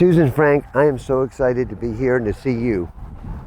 Susan Frank, I am so excited to be here and to see you.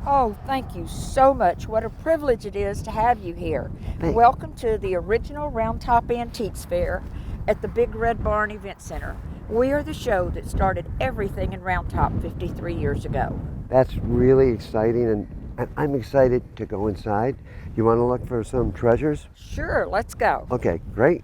Oh, thank you so much. What a privilege it is to have you here. Thanks. Welcome to the original Round Top Antiques Fair at the Big Red Barn Event Center. We are the show that started everything in Round Top 53 years ago. That's really exciting, and I'm excited to go inside. You want to look for some treasures? Sure, let's go. Okay, great.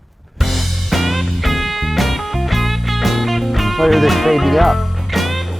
Fire this baby up.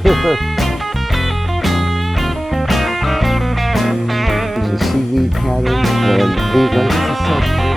There's a seaweed pattern and these are, this is so cool.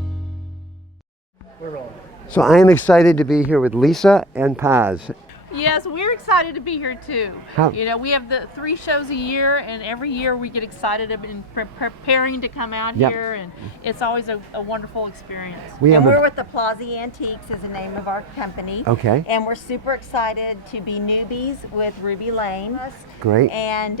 We're rolling. So I am excited to be here with Lisa and Paz. Yes, we're excited to be here too. How? You know, we have the 3 shows a year, and every year we get excited in preparing to come out Yep. here, and it's always a wonderful experience. We're with Aplazzi Antiques is the name of our company. Okay. And we're super excited to be newbies with Ruby Lane. Great. And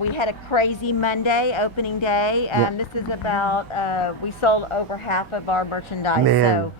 we had a crazy Monday, opening day. Yep. This is about, we sold over half of our merchandise. Man. So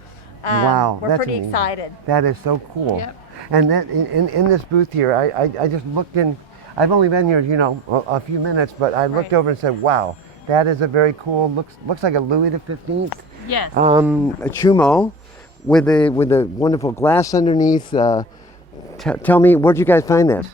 Wow, we're that's pretty amazing. excited. That is so cool. Yep. And then in this booth here, I just looked in. I've only been here, you know, a few minutes, but I looked Right. over and said, "Wow, that is a very cool. Looks like a Louis XV. Yes. A Chumo, with the wonderful glass underneath. Tell me, where'd you guys find this?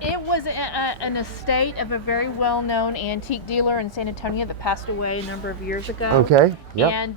It was an estate of a very well-known antique dealer in San Antonio that passed away a number of years ago. Okay. Yep. And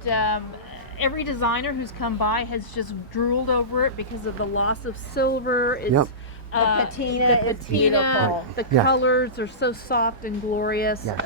every designer who's come by has just drooled over it because of the loss of silver. It's, Yep. The patina the is beautiful. The Yeah. colors are so soft and glorious. Yes. It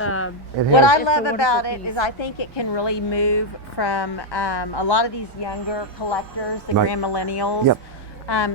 What has- I It's a love wonderful about it piece. is I think it can really move from a lot of these younger collectors, the Right. grand millennials. Yep.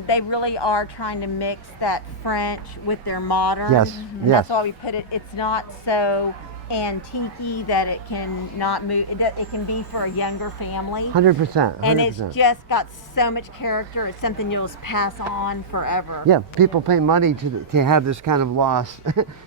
They really are trying to mix that French with their modern. Yes, And yes. that's why we put it, it's not so antique that it can not move, it can be for a younger family. 100%. And it's 100%. just got so much character. It's something you'll just pass on forever. Yeah, people pay money to have this kind of loss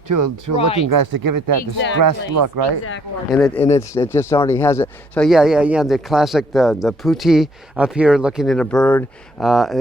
to a looking Right. glass to give it that distressed Exactly. look, right? Exactly. And it just already has it. So yeah. The classic the putti up here looking at a bird,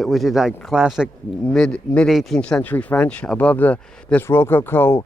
which is like classic mid 18th century French. Above this Rococo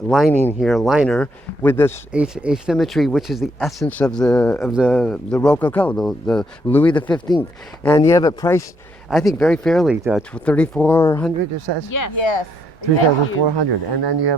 lining here, liner with this asymmetry, which is the essence of the Rococo, the Louis XV, and you have it priced, I think, very fairly, 3,400. It says. Yes. Yes. 3,400, and then do you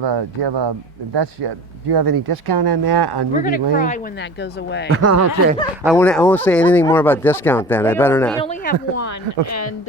have any discount on that on We're Ruby going to Lane? cry when that goes away. Okay, I won't say anything more about discount then. I better We not. only have one, and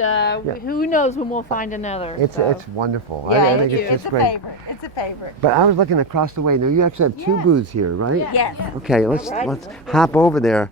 who knows when we'll find another. It's so. wonderful. Yeah, I think it's it's just a great. favorite. It's a favorite. But I was looking across the way. Now you actually have two Yeah. booths here, right? Yeah. Yes. Okay, let's Alrighty, let's let's go. hop over there.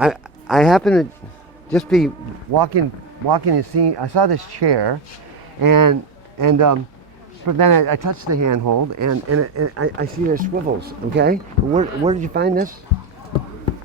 I happen to just be walking and seeing. I saw this chair, and but then I touched the handhold and I see there's swivels. Okay, where did you find this?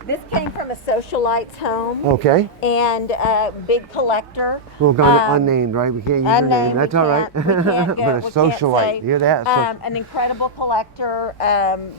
This came from a socialite's home Okay, and a big collector. we're going unnamed, right? We can't use her name. Unnamed, That's we all right. can't- we can't But go- a we can't socialite, say. you hear that? An incredible collector,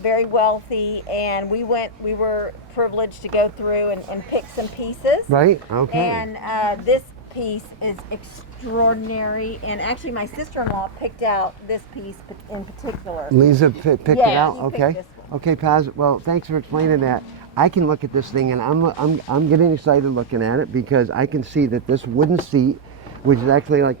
very wealthy, and we were privileged to go through and pick some pieces. Right. Okay. And this piece is extraordinary, and actually my sister-in-law picked out this piece in particular. Lisa picked it Yeah, out. she picked Okay. this one. Okay, Paz. Well, thanks for explaining that. I can look at this thing, and I'm getting excited looking at it because I can see that this wooden seat, which is actually like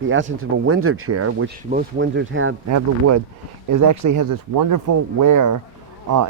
the essence of a Windsor chair, which most Windsors have the wood, actually has this wonderful wear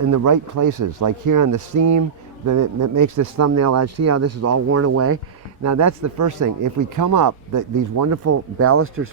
in the right places, like here on the seam that makes this thumbnail edge. See how this is all worn away? Now that's the first thing. If we come up, these wonderful baluster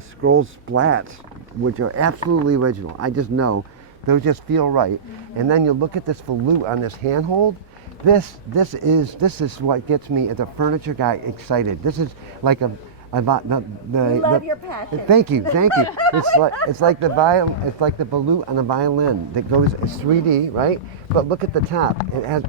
scroll splats, which are absolutely original, I just know, those just feel right. And then you look at this volute on this handhold. This is what gets me as a furniture guy excited. This is like We love your passion. Thank you. It's like the volute on a violin that goes. It's 3D, right? But look at the top.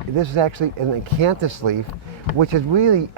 This is actually an acanthus leaf which is really,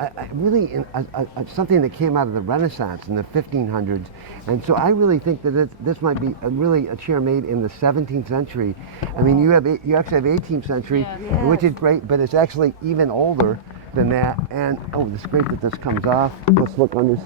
something that came out of the Renaissance in the 1500s. And so I really think that this might be really a chair made in the 17th century. I mean, you actually have 18th century, Yes. which is great, but it's actually even older than that. And oh, it's great that this comes off. Let's look under,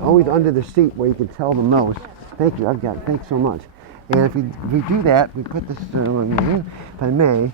always under the seat where you can tell the most. Thank you, I've got it. Thanks so much. And if we do that, we put this, if I may,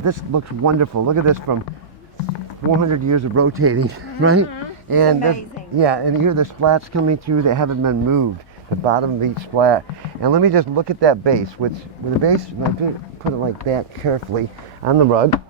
this looks wonderful. Look at this from 400 years of rotating, right? And amazing. yeah, and here the splats coming through that haven't been moved, the bottom of each splat. And let me just look at that base, which with the base, I put it like that carefully on the rug.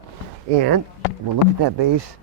And we'll look at that base.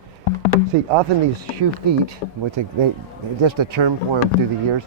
See, often these shoe feet, which they just a term for them through the years,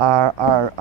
are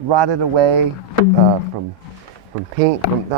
rotted away from paint, from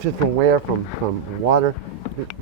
just from wear, from water.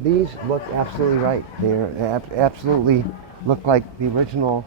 These look absolutely right. They're absolutely look like the original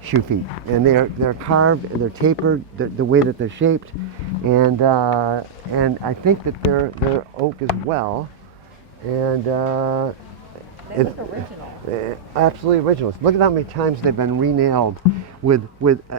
shoe feet, and they're carved, they're tapered, the way that they're shaped, and I think that they're oak as well, and They look original. Absolutely original. Look at how many times they've been re-nailed with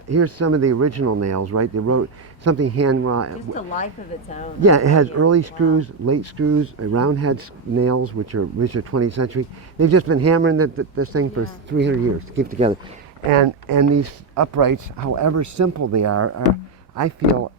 here's some of the original nails, right? They wrote something hand wrought. Just a life of its own. Yeah, it has early screws, late screws, round head nails, which are 20th century. They've just been hammering this thing for 300 years to keep together. And these uprights, however simple they are I feel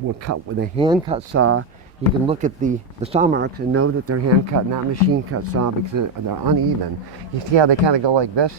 were cut with a hand cut saw. You can look at the saw marks and know that they're hand cut, not machine cut saw, because they're uneven. You see how they kind of go like this,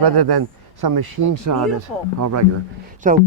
rather than some machine saw that's all regular. So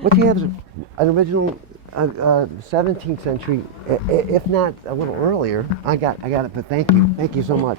what you have is an original 17th century, if not a little earlier. I got it, but thank you so much.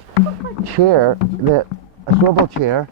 Chair, a swivel chair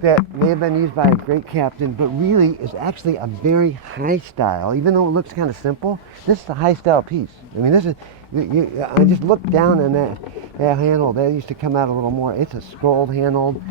that may have been used by a great captain, but really is actually a very high style. Even though it looks kind of simple, this is a high style piece. I mean, this is, I just looked down on that handle. That used to come out a little more. It's a scrolled handle.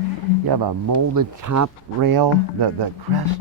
You have a molded top rail, the crest.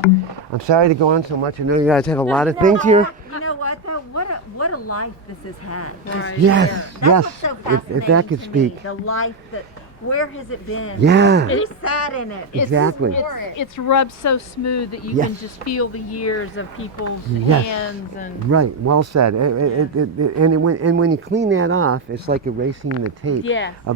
I'm sorry to go on so much. I know you guys have a lot of things here. You know what though? What a life this has had. Right. Yes, That's yes. what's so fascinating If that could to speak. me, the life that, where has it been? Yeah. Who sat in it? Exactly. It's rubbed so smooth that you can Yes. just feel the years of people's Yes. hands and Right, well said. And when you clean that off, it's like erasing the tape Yes. of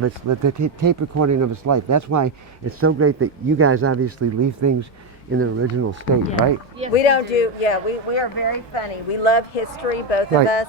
the tape recording of its life. That's why it's so great that you guys obviously leave things in their original state, Yes. right? Yes, We don't do, we are very funny. We love history, both Right. of us.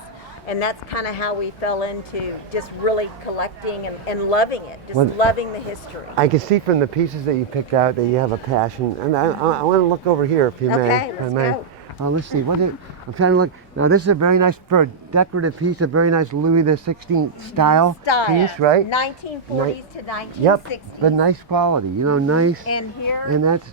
And that's kind of how we fell into just really collecting and loving it, just Well, loving the history. I can see from the pieces that you picked out that you have a passion. And I want to look over here if you may. Okay, if I let's may. go. Let's see. I'm trying to look. Now this is a very nice, for a decorative piece, a very nice Louis XVI style piece, right? 1940s to 1960s. Yep, but nice quality. Nice. And here, And that's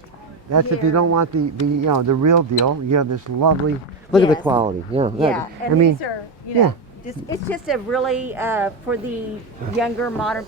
if you Here. don't want the real deal. You have this lovely. Look at the Yes. quality. Yeah. yeah, I and mean, these are, yeah. it's just a really, for the younger modern,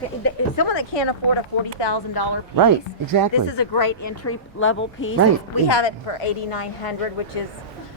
someone that can't afford a $40,000 piece. Right, exactly. This is a great entry level piece. Right. We have it for $8,900, which is,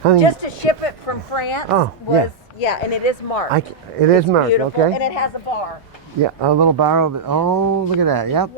I mean, just to ship it from France Oh, was, and it is marked. it is It's marked, beautiful, okay. and it has a bar. Yeah, a little bar of it. Oh, look at that. Yep.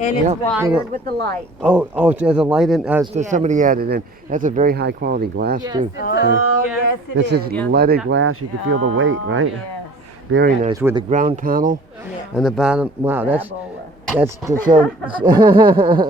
And Yep. it's wired with the light. Oh, it has a light in. So Yes. somebody added in. That's a very high quality glass Yes, too. it's Oh, yes, it This is Yeah. leaded glass. You can feel the weight, right? Yes. Very nice with the ground panel Yeah. and the bottom. Wow, that's Babola. so.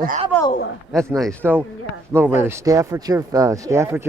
Babola. That's nice. So, Yeah. a little bit of Staffordshire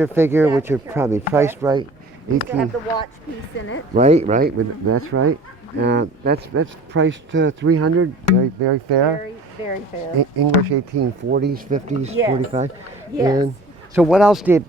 figure, which are Staffordshire, probably priced right. Used to 18. have the watch piece in it. Right. That's right. That's priced to 300. Very fair. Very, very fair. English 1840s, 50s, Yes. 45. Yes. And so what else do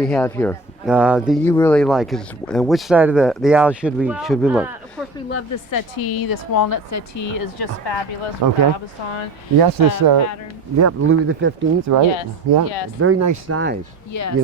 you have here that you really like? Which side of the aisle should we look? Of course, we love this settee. This walnut settee is just fabulous with Okay. the Aubusson Yes, this pattern. yep, Louis the 15th, right? Yes, Yeah. yes. Very nice size. Yes.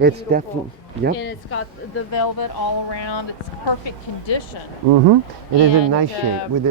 It's Beautiful. definitely yep. And it's got the velvet all around. It's perfect condition. Mm-hmm. It is in And, nice shape with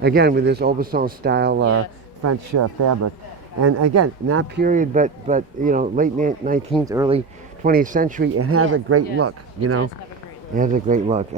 again with this Aubusson style Yes. French fabric, and again not period, but late 19th, early 20th century. It has a great Yes, look. it does have a great look. It has a great look.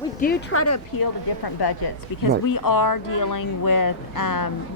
We do try to appeal to different budgets because Right. we are dealing with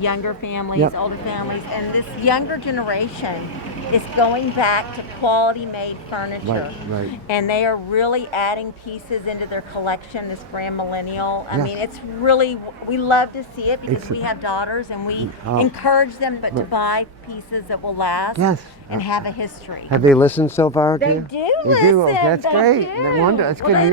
younger families, Yep. older families, and this younger generation is going back to quality made furniture. Right. And they are really adding pieces into their collection, this grand millennial. I Yeah. mean, it's really, we love to see it because It's- we have daughters and we Oh. encourage them to Right. buy pieces that will last Yes. and have a history. Have they listened so far? They too? do They listen. do. Oh, that's they great. do. No wonder. That's well, good they news.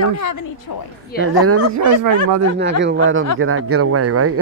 don't have any choice. Yeah. They don't choose, right? Mother's not going to let them get away, right?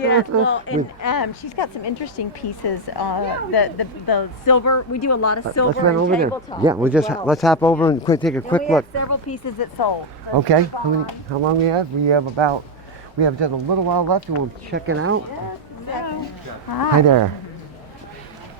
Yes, well, and she's got some interesting pieces. The silver. We do a lot of Let's silver run and over there. tabletop. Yeah, we'll as just well. let's hop over and take a And quick we look. have several pieces that sold. Let's Okay. keep on. How long we have? We have just a little while left, and we'll check it out. Yes, exactly. Hi there.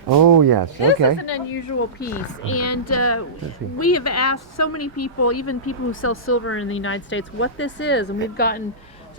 Oh yes. This Okay. is an unusual piece, and see. we have asked so many people, even people who sell silver in the United States, what this is, and we've gotten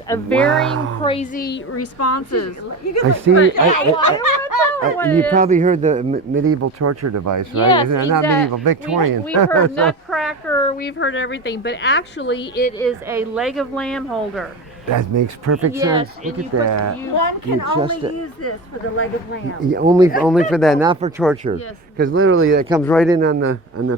a varying Wow. crazy responses. You can I look see. pretty. I don't know what it You is. probably heard the medieval torture device, right? Yes, Not exact- medieval, Victorian. We've heard So- nutcracker, we've heard everything, but actually it is a leg of lamb holder. That makes perfect Yes, sense. and Look you at put- that. you- One can You only just- use this for the leg of lamb. Yeah, only for that, not for torture. Yes. Because literally, that comes right in on the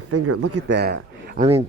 finger. Look at that. I mean,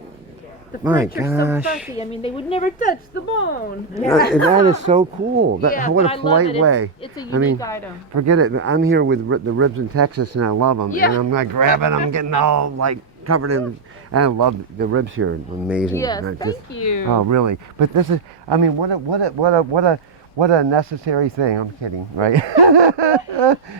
The My French are so gosh. fussy. I mean, they would never touch the bone. that is so cool. Yeah, What but a I love polite it. way. It's a I unique mean, item. forget it. I'm here with the ribs in Texas, and I love them. Yeah. And I'm like grabbing them, getting all like covered in. I love the ribs here. Amazing. Yes, I thank you. Oh, really? But this is. I mean, what a necessary thing. I'm kidding, right?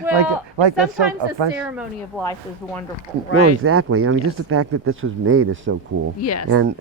Well, like that's so sometimes the French- ceremony of life is wonderful, No, right? exactly. I mean, just the fact that this was made is so cool. Yes. And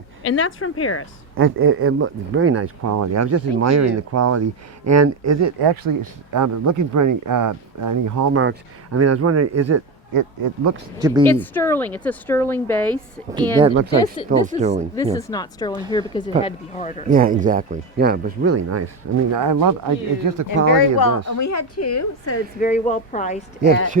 And that's from Paris. it looked very nice quality. I was just admiring you. the quality. And is it actually? I'm looking for any hallmarks. I mean, I was wondering, is it? It looks to be. It's sterling. It's a sterling base, Okay, and that looks like this, full this sterling, Is, this yeah. is not sterling here because it had to be harder. Yeah, exactly. Yeah, but it's really nice. I mean, I love. It's just the And quality very well, of this. and we had two, so it's very well priced Yeah, at two.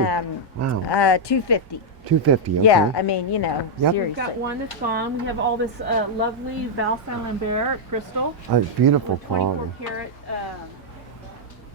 Wow. $250. $250. Okay. Yeah, I mean, you know, Yep. We've seriously. got one that's gone. We have all this lovely Val Saint Lambert crystal. It's beautiful with 24 quality. karat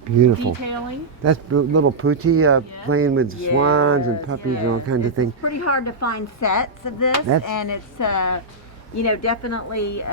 Beautiful. detailing. That's little Pootie playing with swans and Yes, puppies and all yes. kinds of things. It's pretty hard to find sets of this, That's- and it's, definitely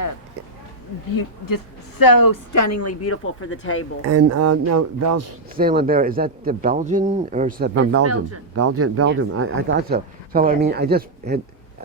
just so stunningly beautiful for the table. And now, Val Saint Lambert, is that the Belgian or is that from That's Belgium? Belgium. I thought so. So I Yeah. mean, I just had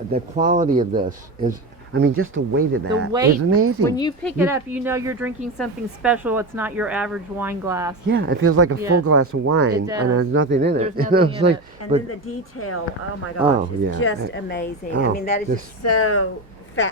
the quality of this is. I mean, just the weight of that The weight, is amazing. when you pick it up, you know you're drinking something special. It's not your average wine glass. Yeah, it feels like a full Yes, glass of wine, it and does. there's nothing in it. There's nothing It's in like, it. And but then the detail, oh my gosh, Oh, it's yeah. just amazing. Oh, I mean, that is this- just so,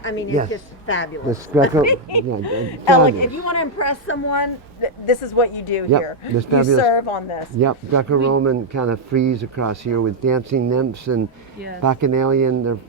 I mean, Yes. it's just the fabulous. Greco, Elegant. fabulous. If you want to impress someone, this is what you do Yep, here. this You fabulous- serve on this. Yep, Greco-Roman kind of frieze across here with dancing nymphs and Yes. Bacchanalian.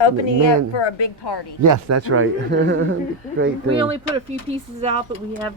Opening man- up for a big party. Yes, that's right. Great. We thing. only put a few pieces out, but we have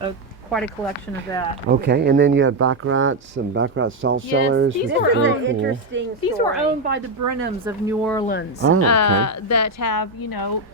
a quite a collection of that. Okay, and then you have Baccarat, some Baccarat salt Yes, cellars. these which This were is is very an owned- cool. interesting These were story. owned by the Brenhams of New Orleans, Oh, okay. that have,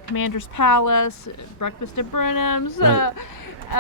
Commander's Palace, Breakfast at Brenham's. Right.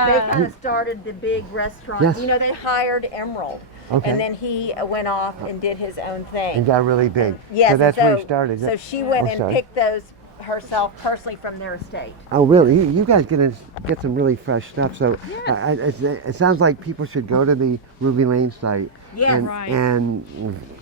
They kind of started the big restaurant. Yes. They hired Emerald. Okay. And then he went off and did his own thing. And got really big. Yes, So and that's where you started. So she went Oh, and sorry. picked those herself personally from their estate. Oh, really? You guys get some really fresh stuff. So it sounds like people should go to the Ruby Lane site Yes. and, Right. and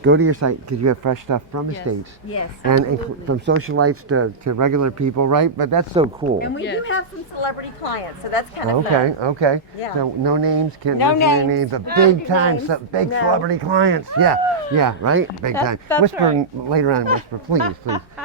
go to your site because you have fresh stuff from Yes. estates. Yes. And absolutely. from socialites to regular people, right? But that's so cool. And we Yes. do have some celebrity clients, so that's kind of Okay, fun. okay. Yeah. So no names, can't No mention any names. names, but No big time, names. big No. celebrity clients. Yeah, right? Big time. That's Whisper later on, whisper, please.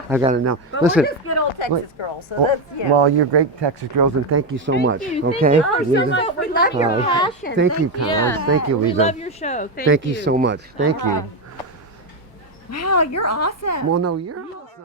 I gotta know. But Listen. we're just good old Texas girls, so well- that's, yeah. Well, you're great Texas girls, and thank you so Thank much. you. Thank Okay. you Oh, so You're much the- for we love coming your on. passion. Thank you, Collins. Yeah. Thank you, We Lisa. love your show. Thank you so much. Thank you. Wow, you're awesome. Well, no, you're awesome.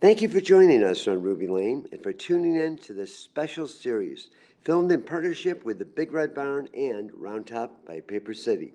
Thank you for joining us on Ruby Lane and for tuning in to this special series filmed in partnership with the Big Red Barn and Round Top by Paper City.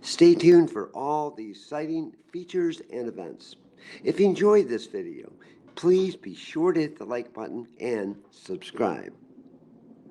Stay tuned for all the exciting features and events. If you enjoyed this video, Please be sure to hit the like button and subscribe.